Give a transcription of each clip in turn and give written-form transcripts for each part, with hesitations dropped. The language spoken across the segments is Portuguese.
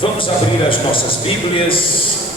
Vamos abrir as nossas Bíblias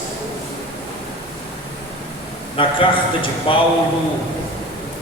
na carta de Paulo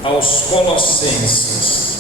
aos Colossenses.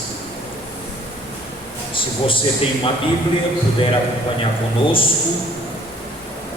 Se você tem uma Bíblia, puder acompanhar conosco,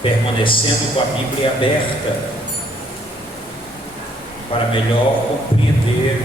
permanecendo com a Bíblia aberta, para melhor compreender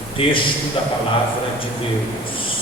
o texto da palavra de Deus.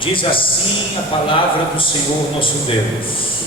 Diz assim a palavra do Senhor nosso Deus,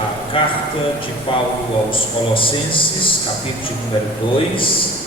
a carta de Paulo aos Colossenses, capítulo de número 2,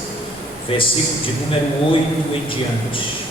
versículo de número 8 em diante.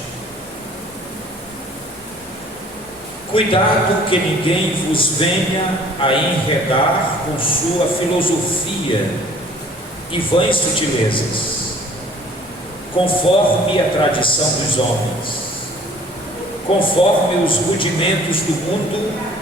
Cuidado que ninguém vos venha a enredar com sua filosofia e vãs sutilezas, conforme a tradição dos homens, conforme os rudimentos do mundo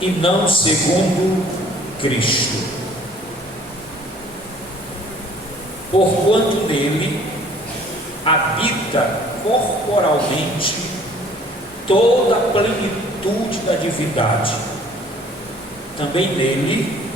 e não segundo Cristo. Porquanto nele habita corporalmente toda a plenitude da divindade, também nele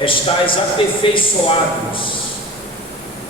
estáis aperfeiçoados.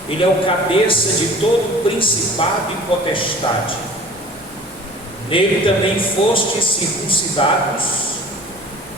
Ele é o cabeça de todo principado e potestade. Nele também fostes circuncidados,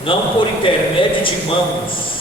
não por intermédio de mãos,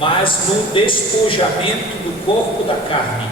mas no despojamento do corpo da carne,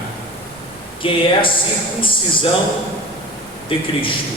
que é a circuncisão de Cristo,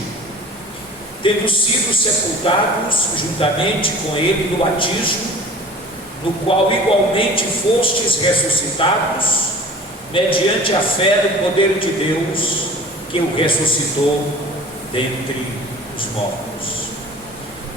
tendo sido sepultados juntamente com ele no batismo, no qual igualmente fostes ressuscitados, mediante a fé no poder de Deus, que o ressuscitou dentre os mortos.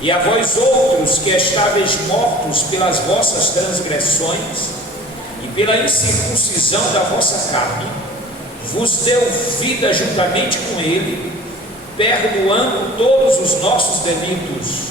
E a vós outros que estáveis mortos pelas vossas transgressões e pela incircuncisão da vossa carne, vos deu vida juntamente com ele, perdoando todos os nossos delitos,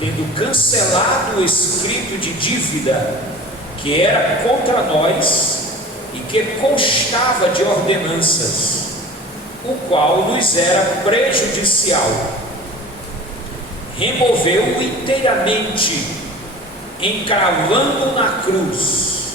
tendo cancelado o escrito de dívida que era contra nós e que constava de ordenanças, o qual nos era prejudicial. Removeu-o inteiramente, encravando-o na cruz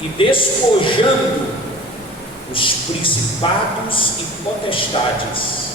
e despojando os principados e potestades,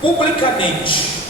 publicamente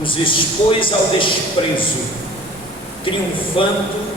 os expôs ao desprezo, triunfando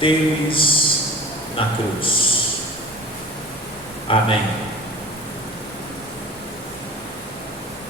deles na cruz. Amém.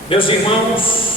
Meus irmãos,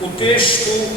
o texto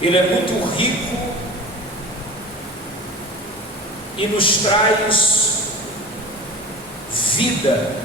ele é muito rico e nos traz vida,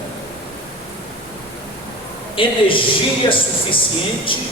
energia suficiente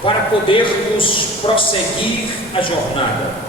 para podermos prosseguir a jornada.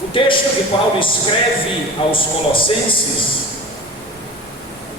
O texto que Paulo escreve aos Colossenses,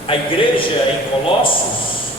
a igreja em Colossos,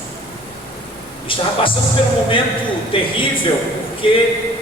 estava passando por um momento terrível, porque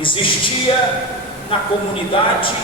existia na comunidade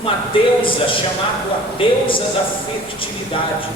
uma deusa chamada a deusa da fertilidade,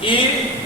e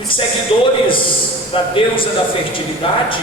os seguidores da deusa da fertilidade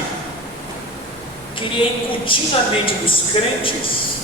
queria incutir na mente dos crentes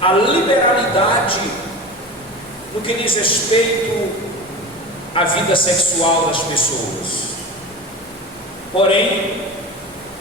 a liberalidade no que diz respeito à vida sexual das pessoas. Porém,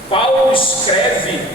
Paulo escreve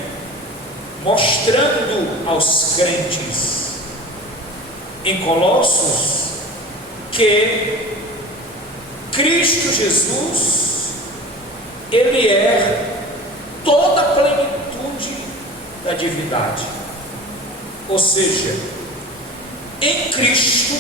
mostrando aos crentes em Colossos que Cristo Jesus, ele é toda a plenitude da divindade, ou seja, em Cristo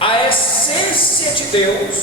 a essência de Deus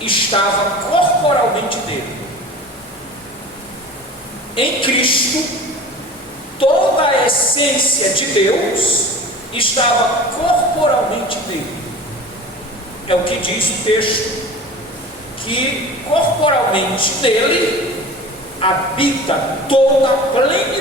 estava corporalmente nele. Em Cristo toda a essência de Deus estava corporalmente nele. É o que diz o texto, que corporalmente nele habita toda a plenitude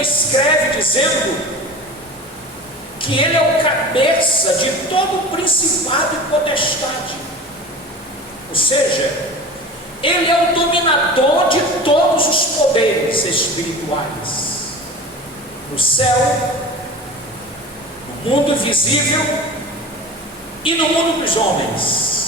também escreve dizendo que ele é o cabeça de todo o principado e potestade, ou seja, ele é o dominador de todos os poderes espirituais, no céu, no mundo visível e no mundo dos homens.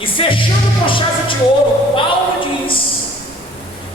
E fechando com chave de ouro, Paulo diz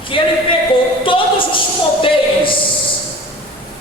que ele pegou todos os poderes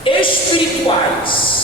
espirituais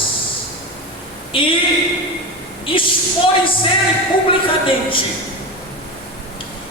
e expôs ele publicamente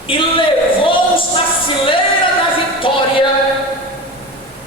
e levou-os na fileira da vitória,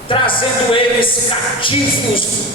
trazendo eles cativos,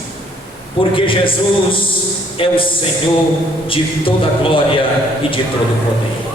porque Jesus é o Senhor de toda glória e de todo poder.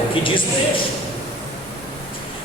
É o que diz o texto.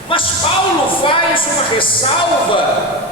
Mas Paulo faz uma ressalva,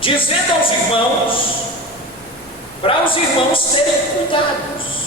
dizendo aos irmãos, para os irmãos terem cuidados,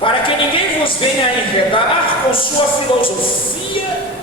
para que ninguém vos venha enredar com sua filosofia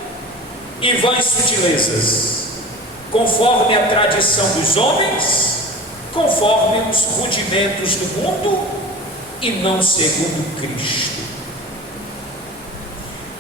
e vãs sutilezas, conforme a tradição dos homens, conforme os rudimentos do mundo e não segundo Cristo.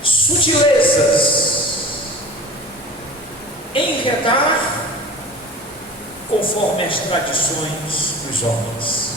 Sutilezas, enredar conforme as tradições dos homens.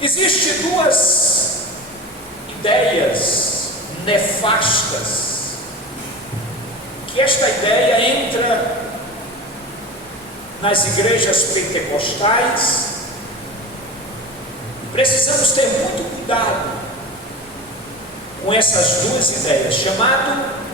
Existem duas ideias nefastas, que esta ideia entra nas igrejas pentecostais. Precisamos ter muito cuidado com essas duas ideias, chamado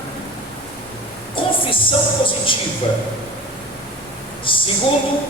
confissão positiva, segundo,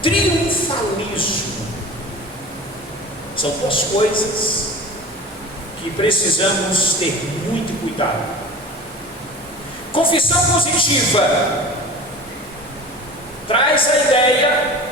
triunfalismo. São duas coisas que precisamos ter muito cuidado. Confissão positiva traz a ideia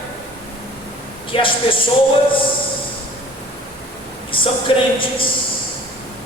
que as pessoas que são crentes,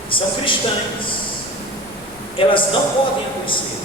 que são cristãs, elas não podem adoecer,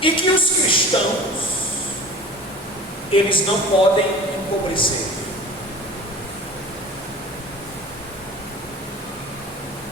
e que os cristãos, eles não podem empobrecer,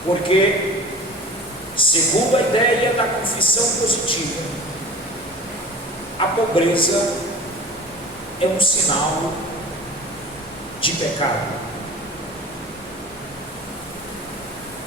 porque, segundo a ideia da confissão positiva, a pobreza é um sinal de pecado.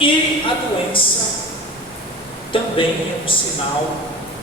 E a doença também é um sinal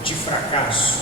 de fracasso.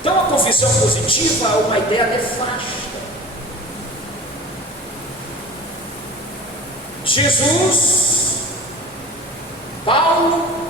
Então a confissão positiva é uma ideia nefasta. Jesus, Paulo,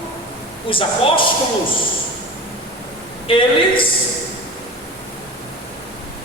os apóstolos, eles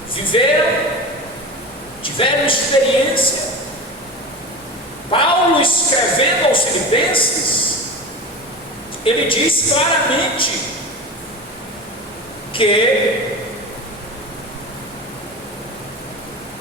viveram, tiveram experiência. Paulo, escrevendo aos Filipenses, ele diz claramente que,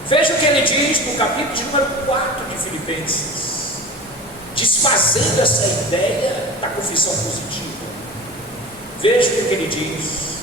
veja o que ele diz no capítulo de número 4 de Filipenses, desfazendo essa ideia da confissão positiva. Veja o que ele diz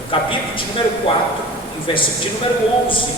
no capítulo de número 4, no versículo de número 11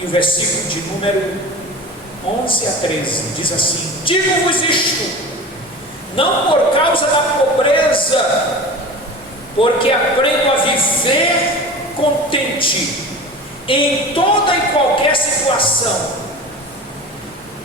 e o versículo de número 11 a 13, diz assim: digo-vos isto, não por causa da pobreza, porque aprendo a viver contente em toda e qualquer situação,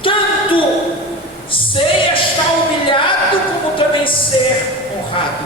tanto sei estar humilhado, como também ser honrado.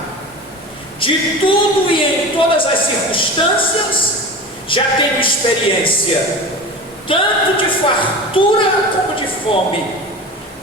De tudo e em todas as circunstâncias já tenho experiência, tanto de fartura como de fome,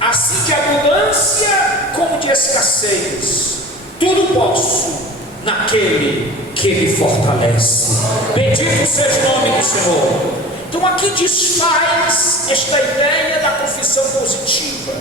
assim de abundância como de escassez. Tudo posso naquele que me fortalece. Bendito seja o nome do Senhor. Então aqui desfaz esta ideia da confissão positiva,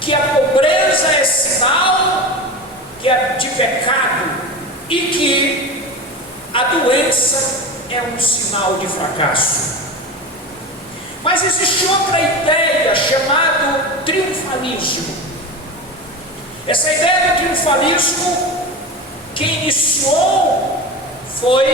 que a pobreza é sinal de pecado e que a doença é um sinal de fracasso. Mas existe outra ideia chamada triunfalismo, Essa ideia do triunfalismo, quem iniciou foi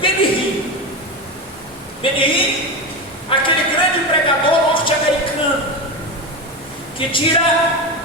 Benny Hinn, aquele grande pregador norte-americano, que tira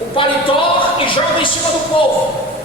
o paletó e joga em cima do povo,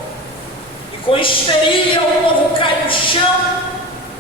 e com histeria o povo cai no chão,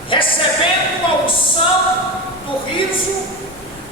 recebendo a unção do riso,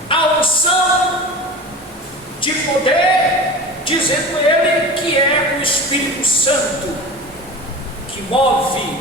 a unção de poder, dizendo ele que é o Espírito Santo que move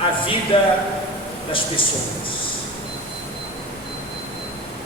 a vida das pessoas.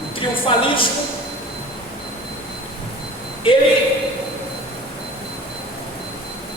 O triunfalismo, ele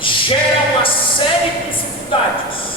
gera uma série de dificuldades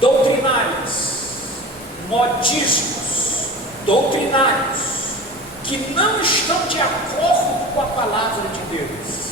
doutrinárias, modismos doutrinários que não estão de acordo com a palavra de Deus.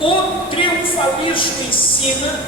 O triunfalismo ensina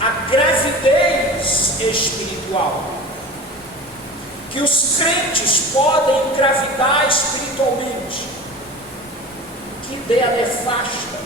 a gravidez espiritual, que os crentes podem engravidar espiritualmente. Que ideia nefasta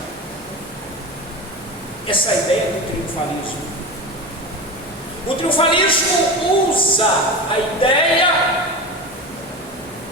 essa ideia do triunfalismo. O triunfalismo usa a ideia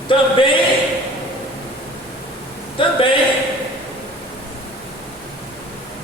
também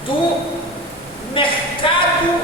do mercado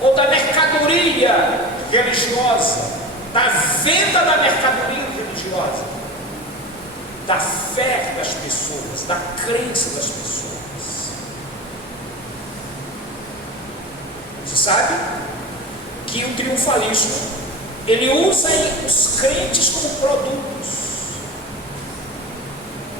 ou da mercadoria religiosa, da venda da mercadoria religiosa, da fé das pessoas, da crença das pessoas. Você sabe que o triunfalismo, ele usa os crentes como produtos.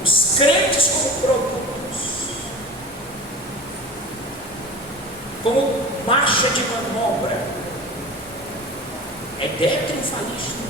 Os crentes como produtos, como marcha de manobra. A ideia é triunfalista.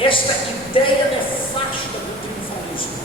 Esta ideia nefasta do triunfalismo,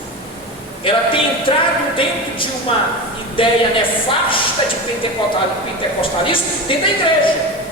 ela tem entrado dentro de uma ideia nefasta de pentecostalismo dentro da igreja.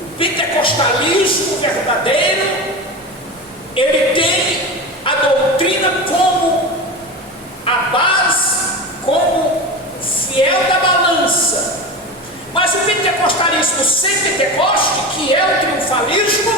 O pentecostalismo verdadeiro, ele tem a doutrina como a base, como fiel da balança. Mas o pentecostalismo sem Pentecoste, que é o triunfalismo,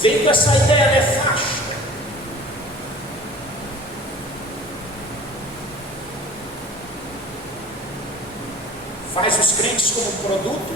vem com essa ideia nefasta. Faz os crentes como produto,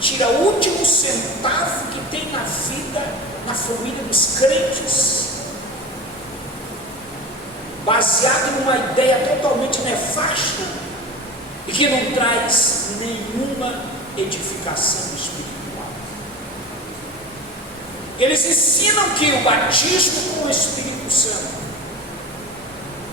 tira o último centavo que tem na vida, na família dos crentes, baseado numa ideia totalmente nefasta e que não traz nenhuma edificação espiritual. Eles ensinam que o batismo com o Espírito Santo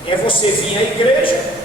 é você vir à igreja,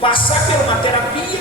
passar por uma terapia,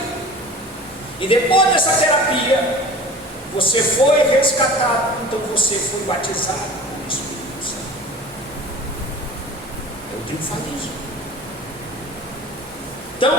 e depois dessa terapia você foi resgatado, então você foi batizado com o Espírito Santo. É o triunfalismo. Então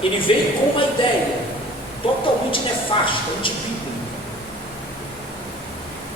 ele vem com uma ideia totalmente nefasta, antibíblica.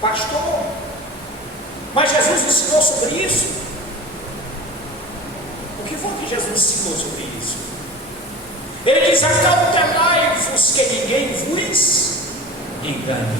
Pastor, mas Jesus ensinou sobre isso? O que foi que Jesus ensinou sobre isso? Ele diz: acautelai-vos que ninguém vos engane.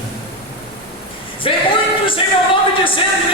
Vem muitos em meu nome dizendo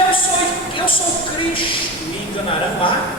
eu sou Cristo, e enganarão a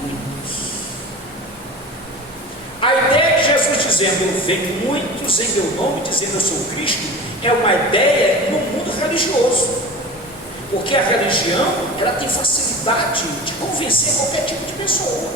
muitos. A ideia de Jesus dizendo vem muitos em meu nome dizendo eu sou Cristo é uma ideia no mundo religioso, porque a religião, ela tem facilidade de convencer qualquer tipo de pessoa,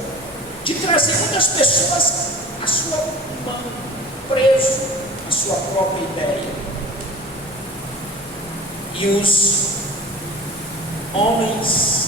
de trazer muitas pessoas a sua mão, preso à sua própria ideia. E os homens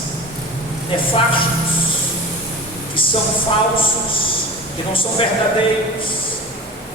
nefastos, que são falsos, que não são verdadeiros,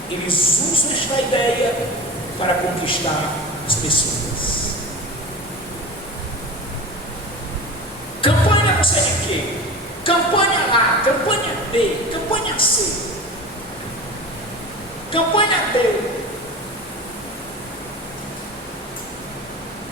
eles usam esta ideia para conquistar as pessoas. Campanha não sei de quê, campanha A, campanha B, campanha C, campanha D.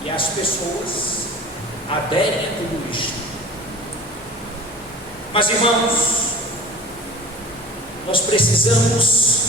E as pessoas aderem a tudo isto. Mas, irmãos, nós precisamos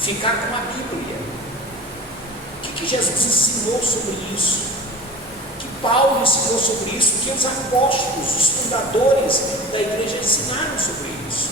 ficar com a Bíblia. O que Jesus ensinou sobre isso? O que Paulo ensinou sobre isso? O que os apóstolos, os fundadores da igreja ensinaram sobre isso?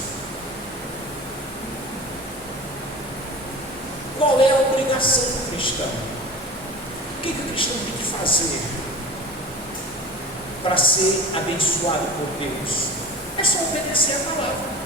Qual é a obrigação do cristão? O que o cristão tem que fazer para ser abençoado por Deus? É só obedecer a palavra.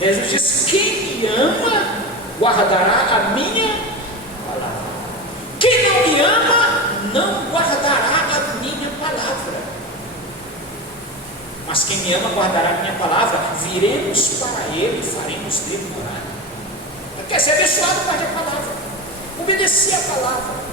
Jesus disse: quem me ama guardará a minha palavra. Quem não me ama não guardará a minha palavra. Mas quem me ama guardará a minha palavra. Viremos para ele e faremos dele morada. Quer ser abençoado, guarde a palavra. Obedecer a palavra.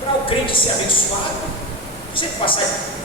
Para o crente ser abençoado, você tem que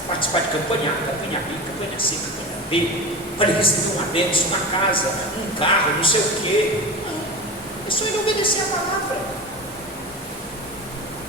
participar de campanha A, campanha B, campanha C, campanha D, para ele receber uma bênção, uma casa, um carro, não sei o quê. Não, é só ele obedecer a palavra.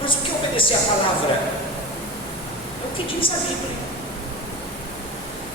Mas o que é obedecer a palavra? É o que diz a Bíblia: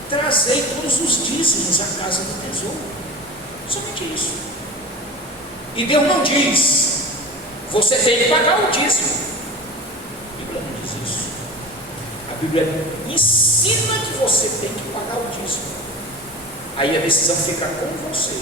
trazei todos os dízimos à casa do tesouro. Somente isso. E Deus não diz: você tem que pagar o dízimo. A Bíblia não diz isso. A Bíblia ensina que você tem que pagar o dízimo. Aí a decisão fica com você.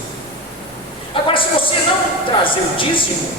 Agora, se você não trazer o dízimo,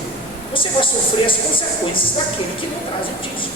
você vai sofrer as consequências daquele que não traz o dízimo.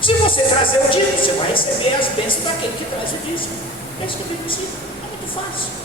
Se você trazer o dízimo, você vai receber as bênçãos daquele que traz o dízimo. É isso que a Bíblia ensina. É muito fácil.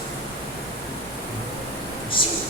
Sim.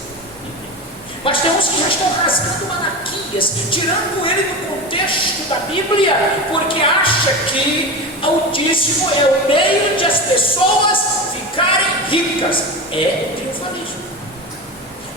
Mas tem uns que já estão rasgando Malaquias, tirando ele do contexto da Bíblia, porque acha que o dízimo é o meio de as pessoas ficarem ricas. É o triunfalismo,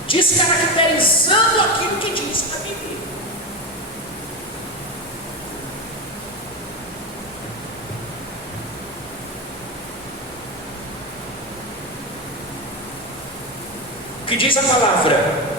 descaracterizando aquilo que diz a Bíblia. O que diz a palavra?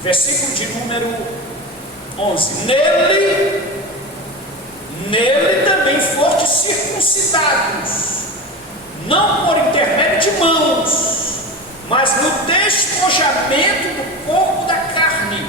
Versículo de número 11: nele também fostes circuncidados, não por intermédio de mãos, mas no despojamento do corpo da carne,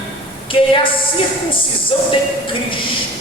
que é a circuncisão de Cristo.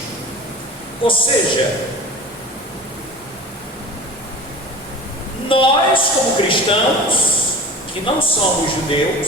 Ou seja, nós, como cristãos, que não somos judeus,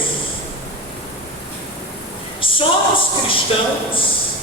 somos cristãos,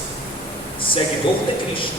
seguidor de Cristo.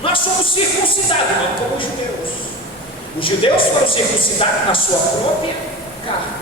Nós somos circuncidados, não como os judeus. Os judeus foram circuncidados na sua própria carne,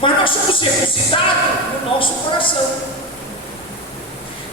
mas nós somos circuncidados no nosso coração.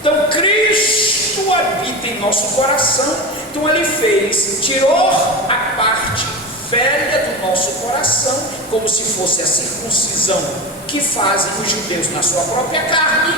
Então Cristo habita em nosso coração. Então Ele tirou a parte velha do nosso coração, como se fosse a circuncisão que fazem os judeus na sua própria carne,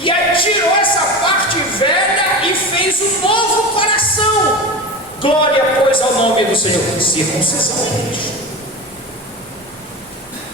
e aí tirou essa parte velha e fez um novo coração. Glória, pois, ao nome do Senhor. Circuncisão é Cristo.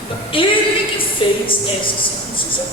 Então, Ele que fez essa circuncisão.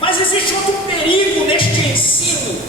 Mas existe outro perigo neste ensino,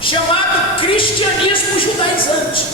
chamado cristianismo judaizante.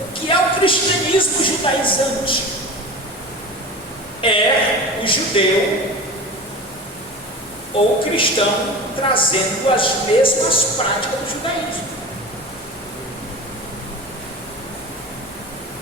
O que é o cristianismo judaizante? É o judeu ou cristão trazendo as mesmas práticas do judaísmo.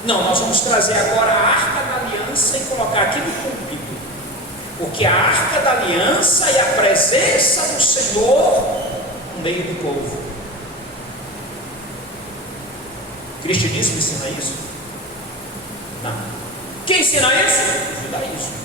Não, nós vamos trazer agora a arca da aliança e colocar aqui no púlpito, porque a arca da aliança é a presença do Senhor no meio do povo. O cristianismo ensina isso? Não. Quem ensina isso? O judaísmo.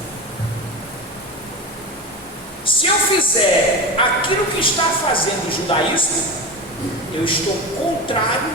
Se eu fizer aquilo que está fazendo o judaísmo, eu estou contrário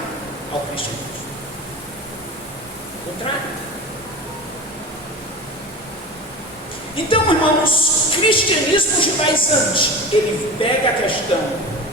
ao cristianismo. Contrário. Então, irmãos, cristianismo judaizante, ele pega a questão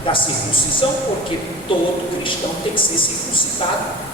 da circuncisão, porque todo cristão tem que ser circuncidado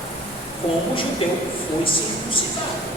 como o judeu foi circuncidado.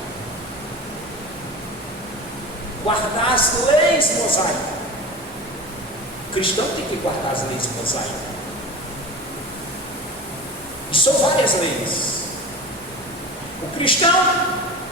guardar as leis mosaicas. O cristão tem que guardar as leis mosaicas. E são várias leis. O cristão,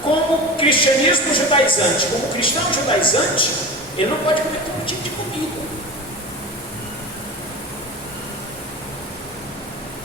como cristianismo judaizante, como cristão judaizante, ele não pode comer todo tipo de comida.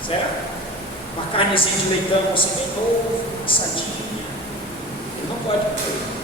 Certo? Uma carnezinha de leitão assim bem novo, assadinha. Ele não pode comer.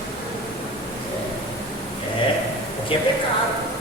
Porque é pecado.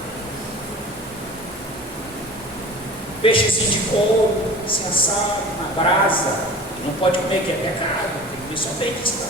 Peixezinho de couro, assim assado, na brasa. Ele não pode comer, que é pecado. Tem que comer só bem que está.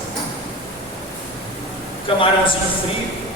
Camarãozinho frito,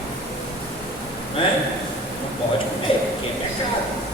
né? Não pode comer, porque é pecado.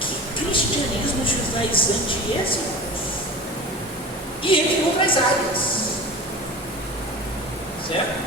Que cristianismo judaizante é esse, irmãos? E entre outras áreas, certo?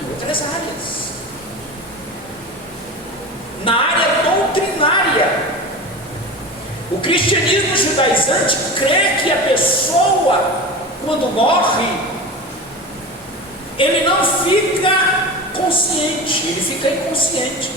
Em outras áreas. Na área doutrinária, o cristianismo judaizante crê que a pessoa, quando morre, ele não fica consciente, ele fica inconsciente.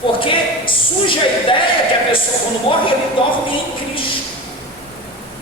Porque surge a ideia que a pessoa, quando morre, ele dorme em Cristo.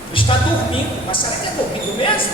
Ele está dormindo. Mas será que é dormindo mesmo?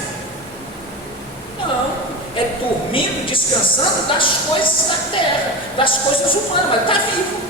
Não. É dormindo, descansando das coisas da terra, das coisas humanas. Mas ele está vivo.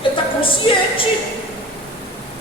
Ele está consciente.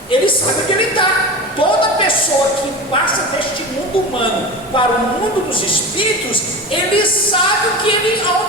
Ele sabe onde ele está. Toda pessoa que passa deste mundo humano para o mundo dos espíritos, ele sabe onde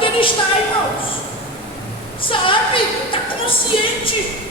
ele está, irmãos. Sabe, está consciente.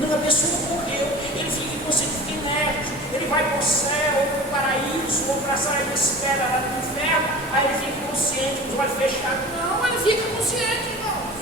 Não, a pessoa morreu, ele fica inconsciente, fica inerte, ele vai para o céu, ou para o paraíso, ou para a sala de espera lá no inferno, aí ele fica inconsciente, com os olhos fechados. Não, ele fica consciente, irmãos.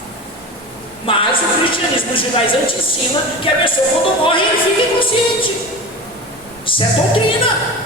Mas o cristianismo judaizante ensina que a pessoa, quando morre, ele fica inconsciente. Isso é doutrina.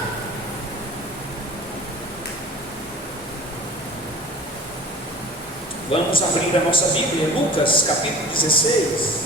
Vamos abrir a nossa Bíblia, Lucas capítulo 16,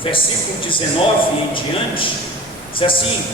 versículo 19 e em diante. Diz assim: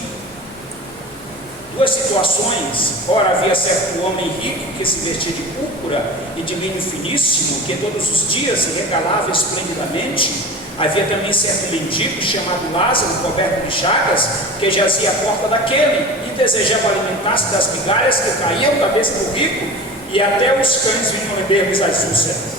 duas situações. Ora, havia certo homem rico que se vestia de púrpura e de linho finíssimo, que todos os dias se regalava esplendidamente. Havia também certo mendigo chamado Lázaro, coberto de chagas, que jazia à porta daquele e desejava alimentar-se das migalhas que caíam da cabeça do rico, e até os cães vinham beber-lhes as úlceras.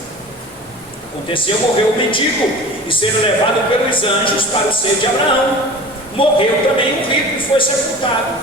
Aconteceu, morreu o mendigo, e sendo levado pelos anjos para o seio de Abraão. Morreu também o rico e foi sepultado.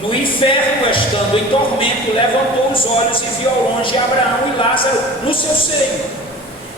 No inferno, estando em tormento, levantou os olhos e viu ao longe Abraão e Lázaro no seu seio.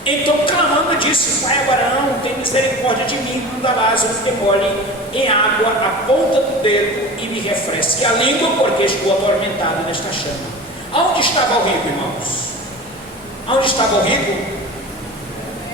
Então, clamando, disse: Pai Abraão, tem misericórdia de mim, manda Lázaro que molhe em água a ponta do dedo e me refresque a língua, porque estou atormentado nesta chama. Aonde estava o rico, irmãos? Aonde estava o rico?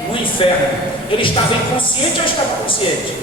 No inferno. Ele estava inconsciente ou estava consciente?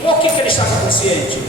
Por que ele estava consciente?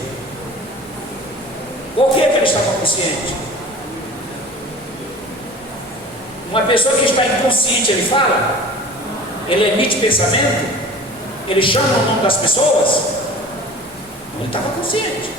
Por que ele estava consciente? Uma pessoa que está inconsciente, ele fala? Ele emite pensamento? Ele chama o nome das pessoas? Ele estava consciente.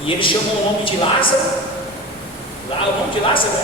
E ele chamou o nome de Lázaro. Lá, o nome de Lázaro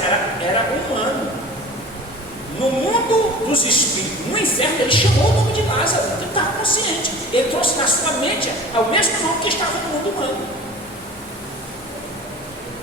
era humano. No mundo dos espíritos, no inferno, ele chamou o nome de Lázaro. Ele estava consciente. Ele trouxe na sua mente o mesmo nome que estava no mundo humano.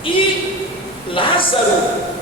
E Lázaro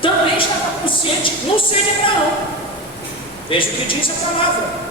também estava consciente no seio de Abraão. Veja o que diz a palavra.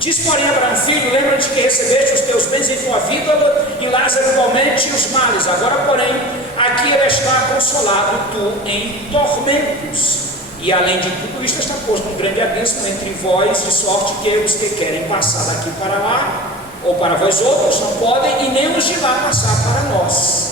Diz, porém, Abraão: filho, lembra-te que recebeste os teus bens em tua vida, e Lázaro igualmente os males. Agora, porém, aqui ele está consolado, tu em tormentos. E além de tudo isto, está posto um grande abismo entre vós, de sorte que os que querem passar daqui para lá, ou para vós outros, não podem, e nem os de lá passar para nós.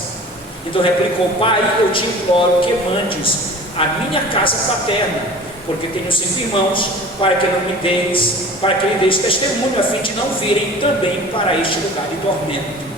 Então replicou: Pai, eu te imploro que mandes a minha casa paterna, porque tenho 5 irmãos, para que lhe deis testemunho, a fim de não virem também para este lugar de tormento.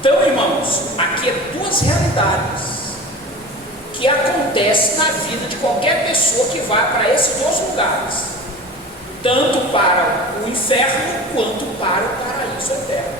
Então, irmãos, aqui é duas realidades que acontecem na vida de qualquer pessoa que vá para esses dois lugares, tanto para o inferno quanto para o paraíso eterno.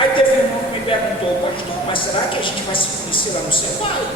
Aí teve um irmão que me perguntou: pastor, mas será que a gente vai se conhecer lá no céu? Vai.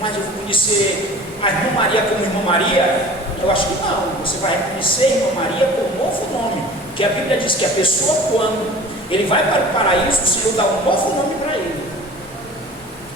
Mas eu vou conhecer a irmã Maria como irmã Maria? Eu acho que não. Você vai reconhecer a irmã Maria com um novo nome, porque a Bíblia diz que a pessoa, quando ele vai para o paraíso, o Senhor dá um novo nome para ele,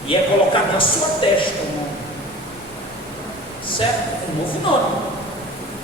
e é colocado na sua testa um nome, certo? Um novo nome.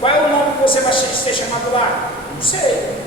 Qual é o nome que você vai ser chamado lá? Não sei,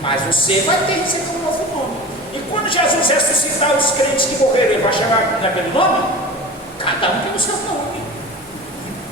mas você vai ter que receber um novo nome. E quando Jesus ressuscitar os crentes que morreram, ele vai chamar naquele nome? Cada um tem o seu nome.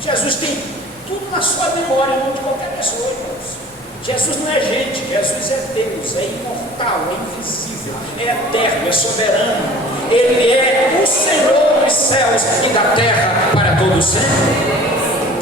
Jesus tem tudo na sua memória, não de qualquer pessoa, irmãos. Jesus não é gente, Jesus é Deus, é imortal, é invisível, é eterno, é soberano. Ele é o Senhor dos céus e da terra para todo sempre.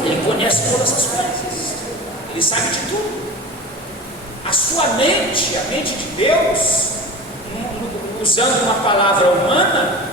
Ele conhece todas as coisas, ele sabe de tudo. A sua mente, a mente de Deus, usando uma palavra humana,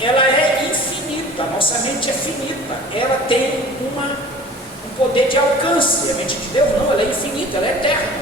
ela é infinita. A nossa mente é finita, ela tem um poder de alcance. A mente de Deus não, ela é infinita, ela é eterna.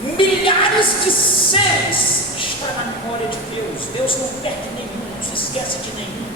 Milhares de seres estão na memória de Deus. Deus não perde nenhum, não se esquece de nenhum.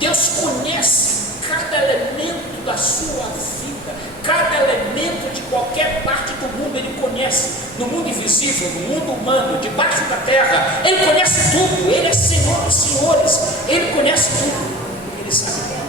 Deus conhece cada elemento da sua vida, cada elemento de qualquer parte do mundo. Ele conhece, no mundo invisível, no mundo humano, debaixo da terra. Ele conhece tudo. Ele é Senhor dos senhores, ele conhece tudo, ele sabe tudo.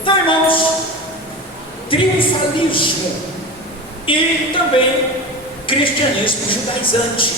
Então, irmãos, triunfalismo e também cristianismo judaizante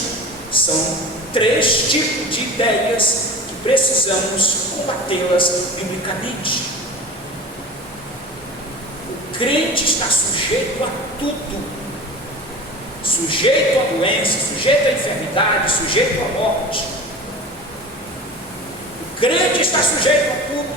são três tipos de ideias que precisamos combatê-las biblicamente. O crente está sujeito a tudo, sujeito à doença, sujeito à enfermidade, sujeito à morte. O crente está sujeito a tudo.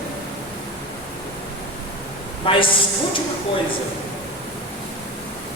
Mas escute uma coisa: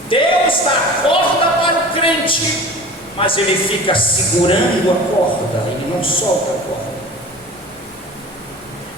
Deus dá a corda para o crente, mas ele fica segurando a corda, ele não solta a corda.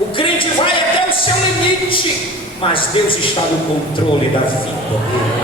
O crente vai até o seu limite, mas Deus está no controle da vida dele.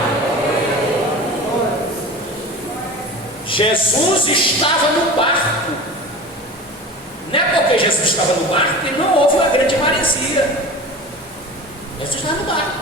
Jesus estava no barco. Não é porque Jesus estava no barco e não houve uma grande maresia. Jesus estava no barco,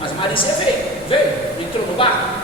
mas maresia veio, entrou no barco.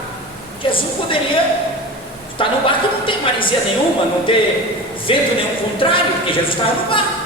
Jesus poderia estar no barco e não ter maresia nenhuma, não ter vento nenhum contrário, porque Jesus estava no barco.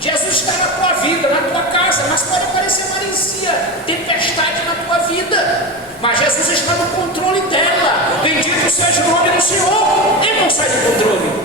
Jesus está na tua vida, na tua casa, mas pode aparecer maresia, tempestade na tua vida, mas Jesus está no controle dela. Bendito seja o nome do Senhor. Ele não sai do controle.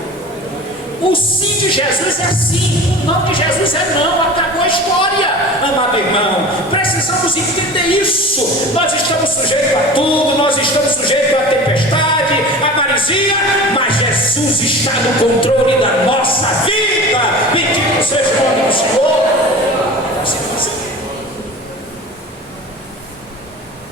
O sim de Jesus é sim, o não de Jesus é não. Acabou a história, amado irmão. Precisamos entender isso. Nós estamos sujeitos a tudo, nós estamos sujeitos à tempestade, à maresia, mas Jesus está no controle da nossa vida. Bendito seja o nome do Senhor.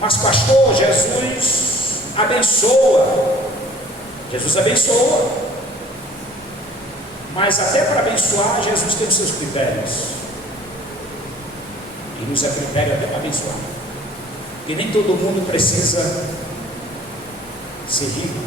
Mas pastor, Jesus abençoa. Jesus abençoa. Mas até para abençoar, Jesus tem os seus critérios. Ele usa critério até para abençoar. Porque nem todo mundo precisa ser rico.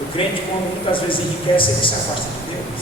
O crente, quando muitas vezes enriquece, ele se afasta de Deus.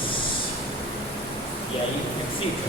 E aí ele fica.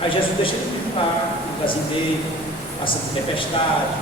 Aí Jesus deixa ele vir lá, no casindeiro, passando tempestade,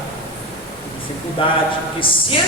dificuldade. Porque se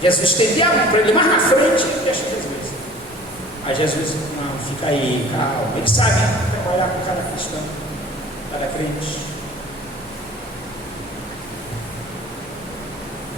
Jesus estender a mão para ele mais na frente, ele deixa Jesus. Aí Jesus, não, fica aí, calma. Ele sabe trabalhar com cada cristão, cada crente.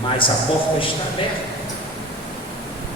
Mas a porta está aberta.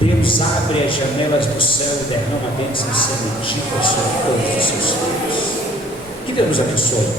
Deus abre as janelas do céu e derrama a bênção seletiva sobre todos os seus filhos. Que Deus nos abençoe,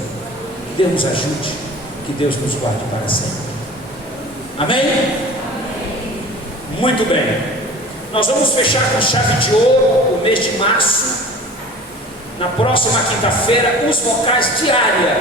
que Deus nos ajude, que Deus nos guarde para sempre. Amém? Muito bem. Nós vamos fechar com chave de ouro o mês de março. Na próxima quinta-feira, os vocais diária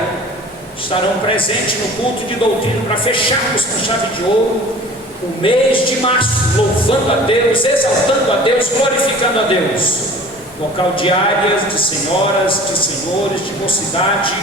estarão presentes no culto de doutrina para fecharmos com chave de ouro o mês de março, louvando a Deus, exaltando a Deus, glorificando a Deus. Vocal diárias de senhoras, de senhores, de mocidade,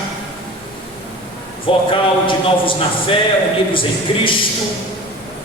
vocal de novos na fé, unidos em Cristo,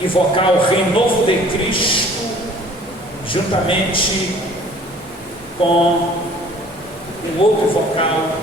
e vocal Renovo de Cristo, juntamente com um outro vocal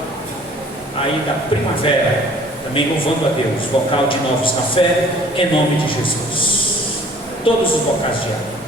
aí da Primavera, também louvando a Deus, vocal de Novos na Fé, em nome de Jesus. Todos os vocais de água.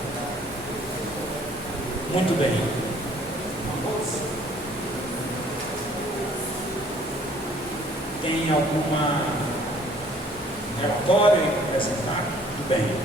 Muito bem. Tem alguma relatório para apresentar? Muito bem.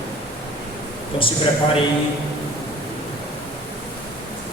Então se prepare aí.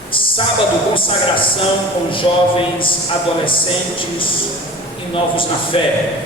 Sábado, consagração com jovens, adolescentes e novos na fé.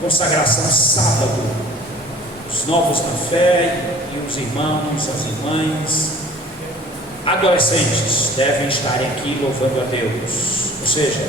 Consagração sábado. Os novos na fé e os irmãos, as irmãs, adolescentes devem estar aqui louvando a Deus. Ou seja,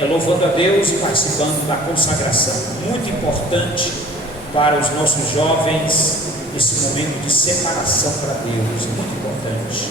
louvando a Deus e participando da consagração. Muito importante para os nossos jovens nesse momento de separação para Deus. Muito importante.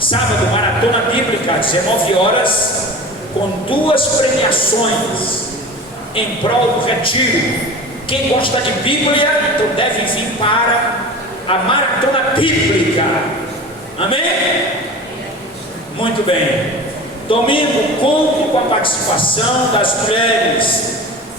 Sábado, maratona bíblica, 19 horas, com 2 premiações em prol do retiro. Quem gosta de Bíblia, então deve vir para a maratona bíblica. Amém? Muito bem. Domingo, culto com a participação das mulheres.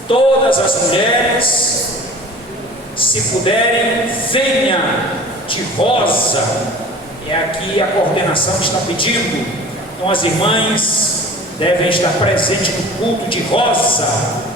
Todas as mulheres, se puderem, venha de rosa. É aqui a coordenação está pedindo. Então as irmãs devem estar presentes no culto de rosa,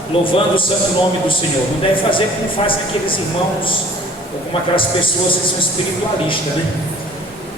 louvando o santo nome do Senhor. Não deve fazer como fazem aqueles irmãos, ou como aquelas pessoas que são espiritualistas, né?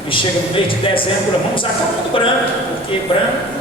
E chega no mês de dezembro, vamos usar todo mundo branco, porque branco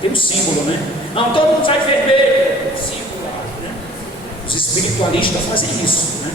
tem um símbolo, né? Não, todo mundo sai vermelho, símbolo lá, né? Os espiritualistas fazem isso, né?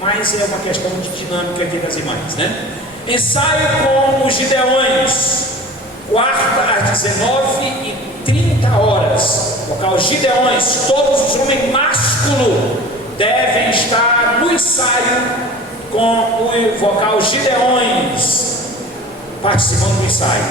Mas é uma questão de dinâmica aqui das irmãs, né? Ensaio com os Gideões, quarta às 19h30. Vocal Gideões, todos os homens másculos devem estar no ensaio com o vocal Gideões, participando do ensaio.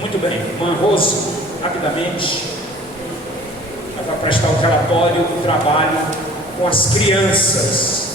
Muito bem, irmã Rose, rapidamente, vai prestar o relatório do trabalho com as crianças.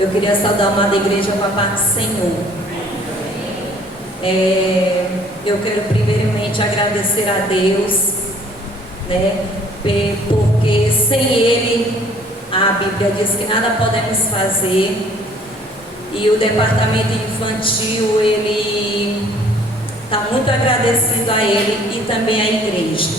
Eu queria saudar a amada igreja com a paz do Senhor. Eu quero primeiramente agradecer a Deus, né, porque sem Ele, a Bíblia diz que nada podemos fazer. E o departamento infantil, ele está muito agradecido a Ele e também à igreja.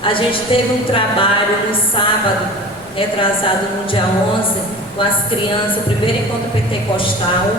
A gente teve um trabalho no sábado, retrasado no dia 11, com as crianças, o primeiro encontro pentecostal.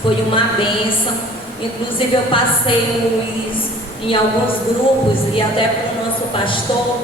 Foi uma bênção. Inclusive eu passei em alguns grupos e até para o nosso pastor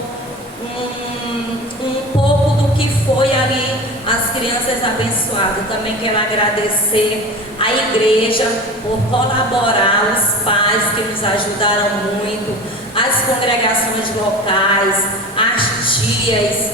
um pouco do que foi ali as crianças abençoadas. Também quero agradecer a igreja por colaborar, os pais que nos ajudaram muito, as congregações locais, as tias,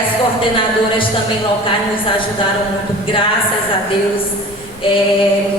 as coordenadoras também locais nos ajudaram muito, graças a Deus.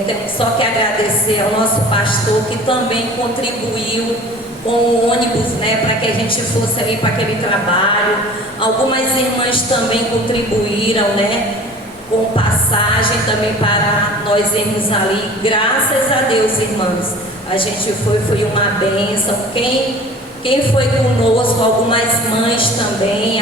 Temos só que agradecer ao nosso pastor, que também contribuiu com o ônibus, né, para que a gente fosse ali para aquele trabalho. Algumas irmãs também contribuíram, né, com passagem também para nós irmos ali. Graças a Deus, irmãos, a gente foi uma bênção. Quem foi conosco, algumas mães também,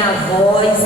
avós,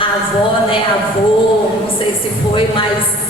avó, né, avô, não sei se foi, mas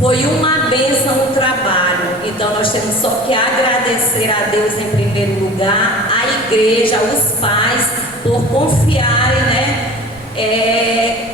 foi uma bênção o trabalho. Então nós temos só que agradecer a Deus em primeiro lugar, a igreja, os pais, por confiarem, né,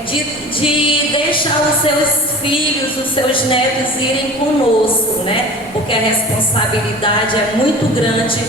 de deixar os seus filhos, os seus netos irem conosco, né, porque a responsabilidade é muito grande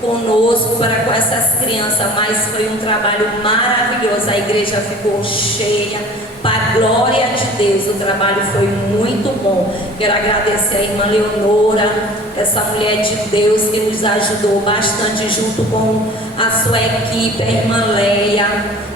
conosco para com essas crianças. Mas foi um trabalho maravilhoso, a igreja ficou cheia, para a glória de Deus. O trabalho foi muito bom. Quero agradecer a irmã Leonora, essa mulher de Deus que nos ajudou bastante, junto com a sua equipe. A irmã Leia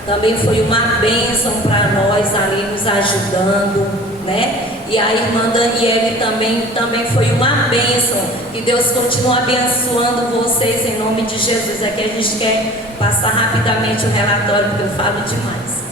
também foi uma bênção para nós ali, nos ajudando, né? E a irmã Daniele também foi uma bênção. Que Deus continue abençoando vocês em nome de Jesus. Aqui a gente quer passar rapidamente o relatório, porque eu falo demais,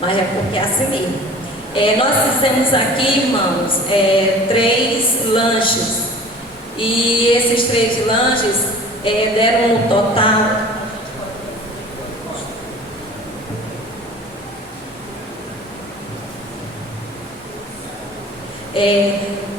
mas é porque é assim mesmo. Nós fizemos aqui, irmãos, 3 lanches. E esses 3 lanches deram no total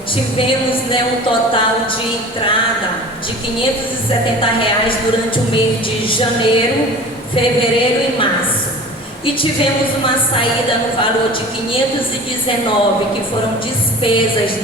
tivemos um total de entrada de R$570 durante o mês de janeiro, fevereiro e março. E tivemos uma saída no valor de 519, que foram despesas,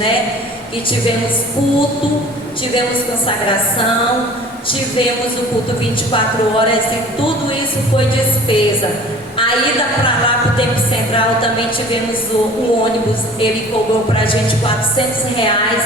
E tivemos culto, tivemos consagração, tivemos o culto 24 horas e tudo isso foi despesa. A ida para lá para o Templo Central também tivemos o ônibus, ele cobrou para a gente R$400,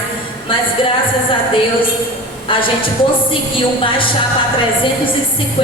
mas graças a Deus a gente conseguiu baixar para R$350.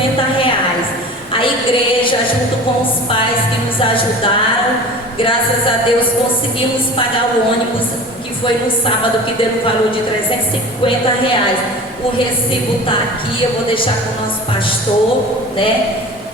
A igreja, junto com os pais que nos ajudaram, graças a Deus conseguimos pagar o ônibus, que foi no sábado, que deu no valor de R$350. O recibo está aqui, eu vou deixar com o nosso pastor,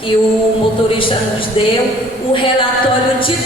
que o motorista nos deu, o relatório de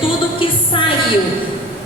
tudo que saiu,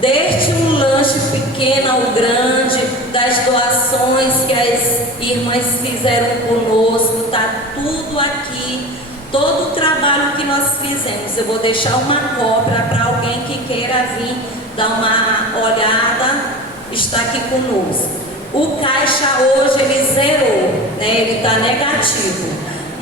desde um lanche pequeno ao grande, das doações que as irmãs fizeram conosco, está tudo aqui, todo o trabalho que nós fizemos. Eu vou deixar uma cópia para alguém que queira vir dar uma olhada, está aqui conosco. O caixa hoje ele zerou, ele está negativo,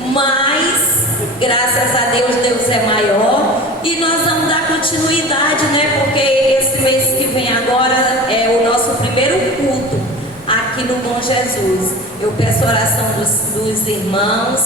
mas graças a Deus, Deus é maior e nós vamos dar continuidade, porque esse mês que vem agora é o nosso primeiro culto aqui no Bom Jesus. Eu peço oração dos irmãos,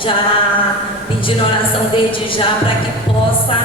já pedindo oração desde já para que possa,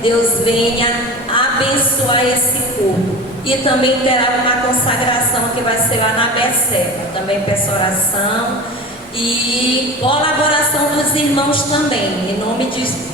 Deus venha abençoar esse culto. E também terá uma consagração que vai ser lá na Beceta. Também peço oração e colaboração dos irmãos também, em nome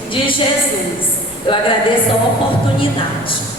de Jesus. Eu agradeço a oportunidade.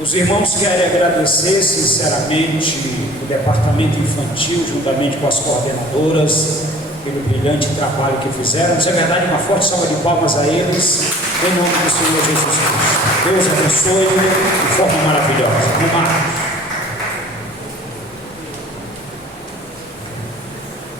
Os irmãos querem agradecer sinceramente o departamento infantil, juntamente com as coordenadoras, pelo brilhante trabalho que fizeram. Se é verdade, uma forte salva de palmas a eles, em nome do Senhor Jesus Cristo. Deus abençoe de forma maravilhosa. Vamos.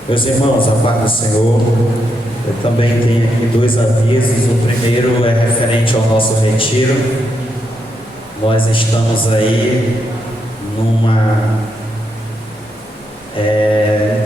Meus irmãos, a paz do Senhor. Eu também tenho aqui 2 avisos. O primeiro é referente ao nosso retiro. Nós estamos aí numa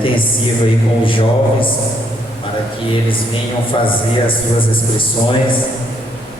intensiva aí com os jovens, para que eles venham fazer as suas inscrições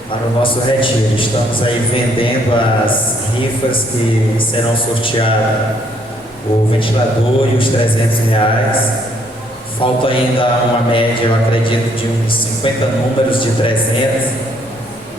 para o nosso retiro. Estamos aí vendendo as rifas que serão sorteadas, o ventilador e os R$300. Falta ainda uma média, eu acredito, de uns 50 números de 300.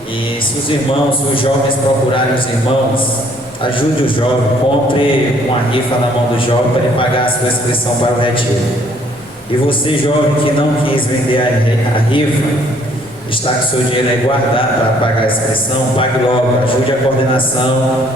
E se os jovens procurarem os irmãos, ajude o jovem, compre uma rifa na mão do jovem para ele pagar a sua inscrição para o retiro. E você, jovem, que não quis vender a rifa, está com seu dinheiro aí guardado para pagar a inscrição, pague logo, ajude a coordenação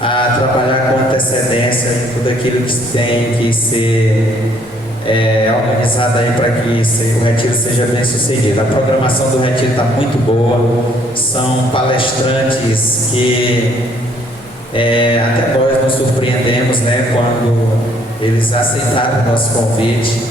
a trabalhar com antecedência em tudo aquilo que tem que ser organizado aí para que o retiro seja bem sucedido. A programação do retiro está muito boa, são palestrantes que até nós nos surpreendemos, quando eles aceitaram o nosso convite.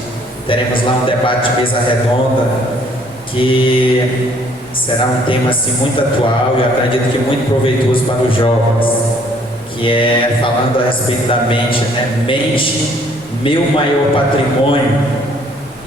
Teremos lá um debate de mesa redonda que será um tema assim muito atual e acredito que muito proveitoso para os jovens, que é falando a respeito da mente, mente, meu maior patrimônio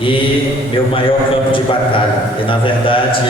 e meu maior campo de batalha. E na verdade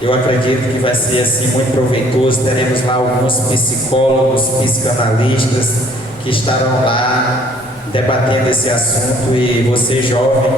eu acredito que vai ser assim muito proveitoso. Teremos lá alguns psicólogos, psicanalistas que estarão lá debatendo esse assunto, e você, jovem,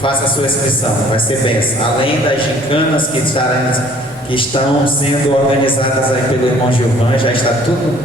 faça a sua inscrição, vai ser bênção. Além das gincanas que estão sendo organizadas aí pelo irmão Gilvan, já está tudo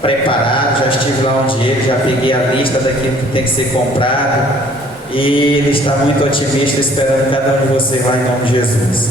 preparado, já estive lá onde ele, já peguei a lista daquilo que tem que ser comprado, e ele está muito otimista, esperando cada um de vocês lá em nome de Jesus.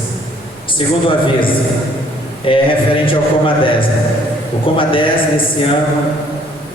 Segundo aviso é referente ao Coma 10. O Coma 10 desse ano,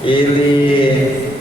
ele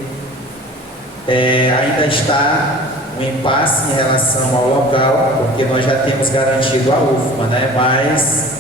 ainda está um impasse em relação ao local, porque nós já temos garantido a UFMA, né? Mas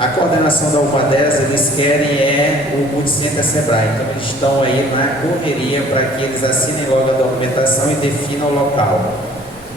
a coordenação da UFMA 10, eles querem o Multicenter Sebrae, então eles estão aí na correria para que eles assinem logo a documentação e definam o local.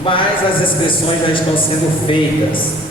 Mas as inscrições já estão sendo feitas.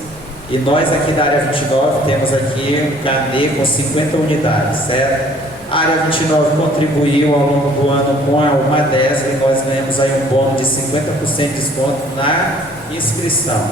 E nós aqui da área 29 temos aqui um carnê com 50 unidades, certo? A área 29 contribuiu ao longo do ano com a UFMA 10 e nós ganhamos aí um bônus de 50% de desconto na inscrição.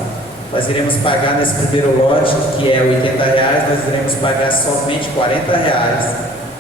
Nós iremos pagar nesse primeiro lote, que é R$80, nós iremos pagar somente R$40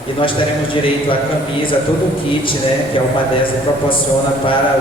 e nós teremos direito à camisa, todo o kit, né, que a UFMA 10 proporciona para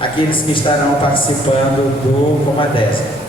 aqueles que estarão participando do Coma 10.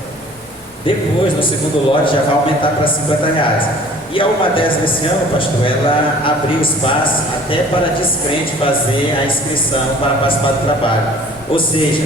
Depois, no segundo lote, já vai aumentar para R$50. E a UFMA 10 nesse ano, pastor, ela abriu espaço até para descrente fazer a inscrição para participar do trabalho. Ou seja,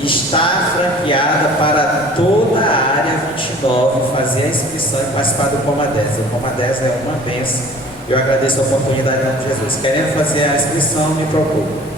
está franqueada para toda a área 29 fazer a inscrição e participar do Coma 10. O Coma 10 é uma bênção. Eu agradeço a oportunidade em nome de Jesus. Querendo fazer a inscrição, me procure.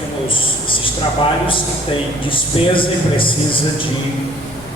Temos esses trabalhos que têm despesa e precisa de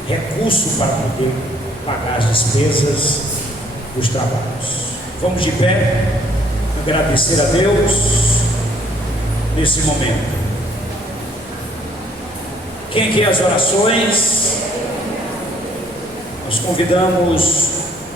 recurso para poder pagar as despesas dos trabalhos. Vamos de pé, agradecer a Deus nesse momento. Quem quer as orações? Nós convidamos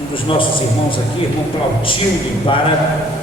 um dos nossos irmãos aqui, irmão Claudilde, para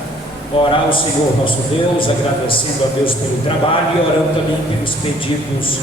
orar ao Senhor nosso Deus, agradecendo a Deus pelo trabalho e orando também pelos pedidos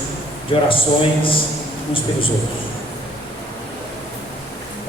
de orações uns pelos outros.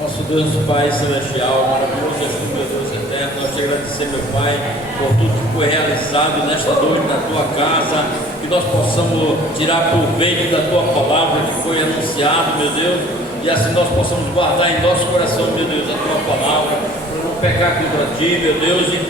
Nosso Deus, Pai Celestial, maravilhoso e meu Deus eterno, nós te agradecemos, meu Pai, por tudo que foi realizado nesta noite na tua casa, que nós possamos tirar proveito da tua palavra que foi anunciada, meu Deus, e assim nós possamos guardar em nosso coração, meu Deus, a tua palavra, para não pecar contra ti, meu Deus, e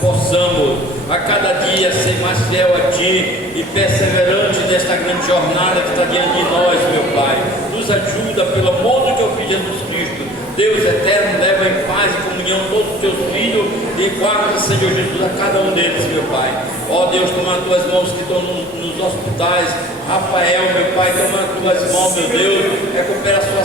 possamos a cada dia ser mais fiel a ti e perseverante nesta grande jornada que está diante de nós, meu Pai. Nos ajuda pelo amor do teu Filho Jesus Cristo. Deus eterno, leva em paz e comunhão todos os teus filhos e guarda, Senhor Jesus, a cada um deles, meu Pai. Ó Deus, toma as tuas mãos que estão nos hospitais. Rafael, meu Pai, toma as tuas mãos, meu Deus, recupera a sua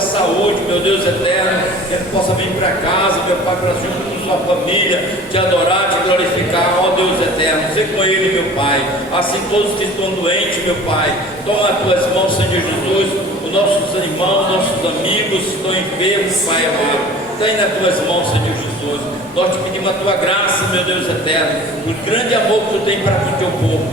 saúde, meu Deus eterno, que ele possa vir para casa, meu Pai, para junto com sua família, te adorar, te glorificar, ó Deus eterno, ser com ele, meu Pai. Assim todos que estão doentes, meu Pai, toma as tuas mãos, Senhor Jesus, os nossos irmãos, nossos amigos que estão enfermos, Pai amado. Tem nas tuas mãos, Senhor Jesus. Nós te pedimos a tua graça, meu Deus eterno, o grande amor que tu tem para com o teu povo,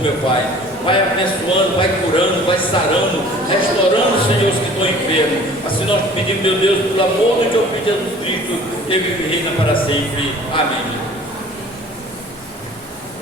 meu Pai. Vai abençoando, vai curando, vai sarando, restaurando, Senhor, os que estão enfermos. Assim nós te pedimos, meu Deus, pelo amor do teu Filho Jesus Cristo, que vive e reina para sempre. Amém.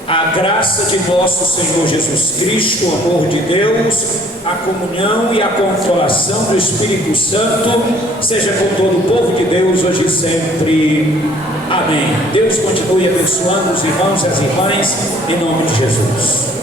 A graça de nosso Senhor Jesus Cristo, o amor de Deus, a comunhão e a consolação do Espírito Santo seja com todo o povo de Deus hoje e sempre. Amém. Deus continue abençoando os irmãos e as irmãs em nome de Jesus.